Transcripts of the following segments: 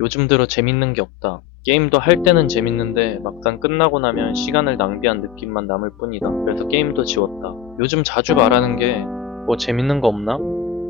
요즘 들어 재밌는 게 없다. 게임도 할 때는 재밌는데 막상 끝나고 나면 시간을 낭비한 느낌만 남을 뿐이다. 그래서 게임도 지웠다. 요즘 자주 말하는 게 뭐 재밌는 거 없나?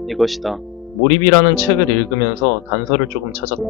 이것이다. 몰입이라는 책을 읽으면서 단서를 조금 찾았다.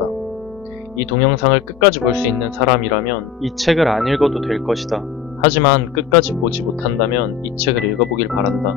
이 동영상을 끝까지 볼 수 있는 사람이라면 이 책을 안 읽어도 될 것이다. 하지만 끝까지 보지 못한다면 이 책을 읽어보길 바란다.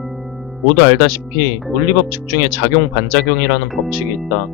모두 알다시피 물리법칙 중에 작용 반작용이라는 법칙이 있다.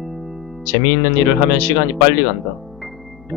재미있는 일을 하면 시간이 빨리 간다.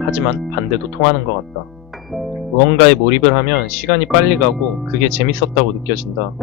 하지만 반대도 통하는 것 같다. 무언가에 몰입을 하면 시간이 빨리 가고 그게 재밌었다고 느껴진다.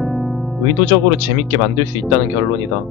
의도적으로 재밌게 만들 수 있다는 결론이다.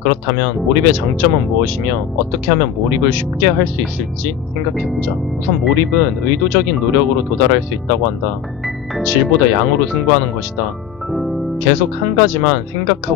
그렇다면 몰입의 장점은 무엇이며 어떻게 하면 몰입을 쉽게 할 수 있을지 생각해보자. 우선 몰입은 의도적인 노력으로 도달할 수 있다고 한다. 질보다 양으로 승부하는 것이다. 계속 한 가지만 생각하다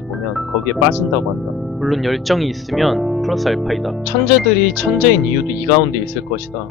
보면 거기에 빠진다고 한다. 물론 열정이 있으면 플러스 알파이다. 천재들이 천재인 이유도 이 가운데 있을 것이다.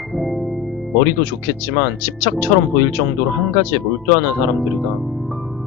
머리도 좋겠지만 집착처럼 보일 정도로 한 가지에 몰두하는 사람들이다.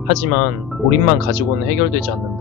하지만 몰입만 가지고는 해결되지 않는다.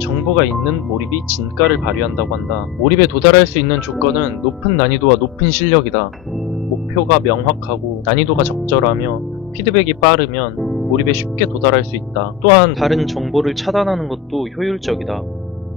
정보가 있는 몰입이 진가를 발휘한다고 한다. 몰입에 도달할 수 있는 조건은 높은 난이도와 높은 실력이다. 목표가 명확하고 난이도가 적절하며 피드백이 빠르면 몰입에 쉽게 도달할 수 있다. 또한 다른 정보를 차단하는 것도 효율적이다.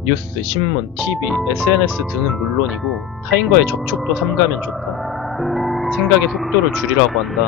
뉴스, 신문, TV, SNS 등은 물론이고 타인과의 접촉도 삼가면 좋다. 생각의 속도를 줄이라고 한다.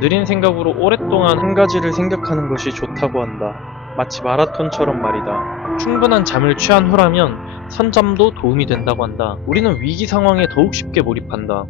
느린 생각으로 오랫동안 한 가지를 생각하는 것이 좋다고 한다. 마치 마라톤처럼 말이다. 충분한 잠을 취한 후라면 선잠도 도움이 된다고 한다. 우리는 위기 상황에 더욱 쉽게 몰입한다.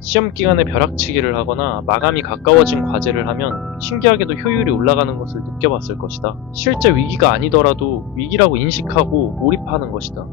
시험 기간에 벼락치기를 하거나 마감이 가까워진 과제를 하면 신기하게도 효율이 올라가는 것을 느껴봤을 것이다. 실제 위기가 아니더라도 위기라고 인식하고 몰입하는 것이다.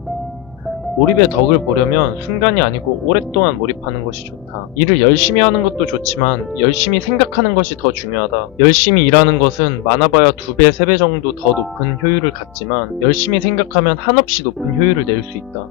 몰입의 덕을 보려면 순간이 아니고 오랫동안 몰입하는 것이 좋다. 일을 열심히 하는 것도 좋지만 열심히 생각하는 것이 더 중요하다. 열심히 일하는 것은 많아봐야 2배, 3배 정도 더 높은 효율을 갖지만 열심히 생각하면 한없이 높은 효율을 낼 수 있다.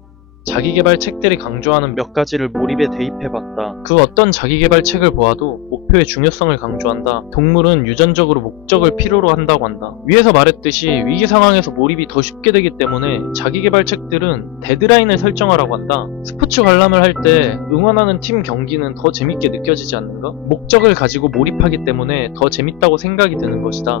자기계발 책들이 강조하는 몇 가지를 몰입에 대입해봤다. 그 어떤 자기계발 책을 보아도 목표의 중요성을 강조한다. 동물은 유전적으로 목적을 필요로 한다고 한다. 위에서 말했듯이 위기 상황에서 몰입이 더 쉽게 되기 때문에 자기계발 책들은 데드라인을 설정하라고 한다. 스포츠 관람을 할 때 응원하는 팀 경기는 더 재밌게 느껴지지 않는가? 목적을 가지고 몰입하기 때문에 더 재밌다고 생각이 드는 것이다.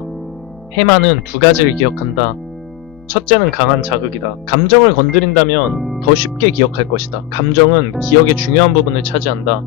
해마는 2가지를 기억한다. 첫째는 강한 자극이다. 감정을 건드린다면 더 쉽게 기억할 것이다. 감정은 기억의 중요한 부분을 차지한다.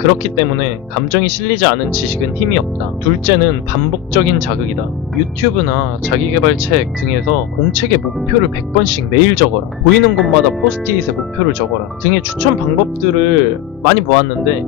그렇기 때문에 감정이 실리지 않은 지식은 힘이 없다. 둘째는 반복적인 자극이다. 유튜브나 자기계발책 등에서 공책의 목표를 100번씩 매일 적어라, 보이는 곳마다 포스트잇에 목표를 적어라 등의 추천 방법들을 많이 보았는데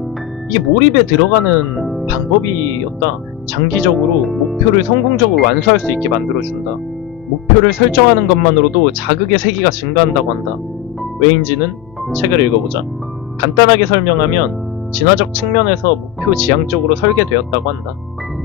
이게 몰입에 들어가는 방법이었다. 장기적으로 목표를 성공적으로 완수할 수 있게 만들어준다. 목표를 설정하는 것만으로도 자극의 세기가 증가한다고 한다. 왜인지는 책을 읽어보자. 간단하게 설명하면 진화적 측면에서 목표 지향적으로 설계되었다고 한다.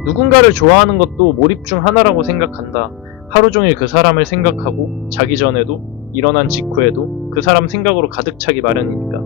누군가를 좋아하는 것도 몰입 중 하나라고 생각한다. 하루 종일 그 사람을 생각하고 자기 전에도 일어난 직후에도 그 사람 생각으로 가득 차기 마련이니까.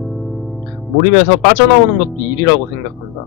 몰입에서 빠져나오는 것도 일이라고 생각한다.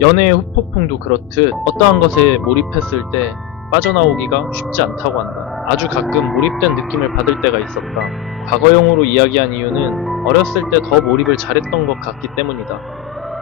연애의 후폭풍도 그렇듯 어떠한 것에 몰입했을 때 빠져나오기가 쉽지 않다고 한다. 아주 가끔 몰입된 느낌을 받을 때가 있었다. 과거형으로 이야기한 이유는 어렸을 때 더 몰입을 잘했던 것 같기 때문이다.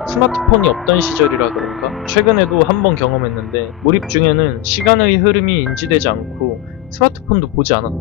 스마트폰이 없던 시절이라 그런가? 최근에도 한번 경험했는데 몰입 중에는 시간의 흐름이 인지되지 않고 스마트폰도 보지 않았다.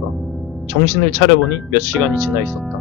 정신을 차려보니 몇 시간이 지나 있었다.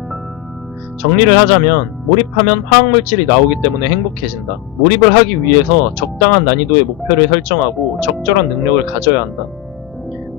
정리를 하자면 몰입하면 화학물질이 나오기 때문에 행복해진다. 몰입을 하기 위해서 적당한 난이도의 목표를 설정하고 적절한 능력을 가져야 한다.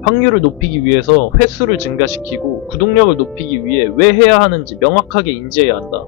확률을 높이기 위해서 횟수를 증가시키고 구독력을 높이기 위해 왜 해야 하는지 명확하게 인지해야 한다.